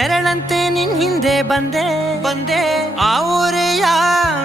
ನೆರಳಂತೆ ನಿನ್ ಹಿಂದೆ ಬಂದೆ ಬಂದೆ ಆ ಊರೆಯ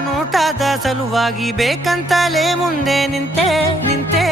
ನೋಟದ ಸಲುವಾಗಿ ಬೇಕಂತಲೇ ಮುಂದೆ ನಿಂತೆ ನಿಂತೆ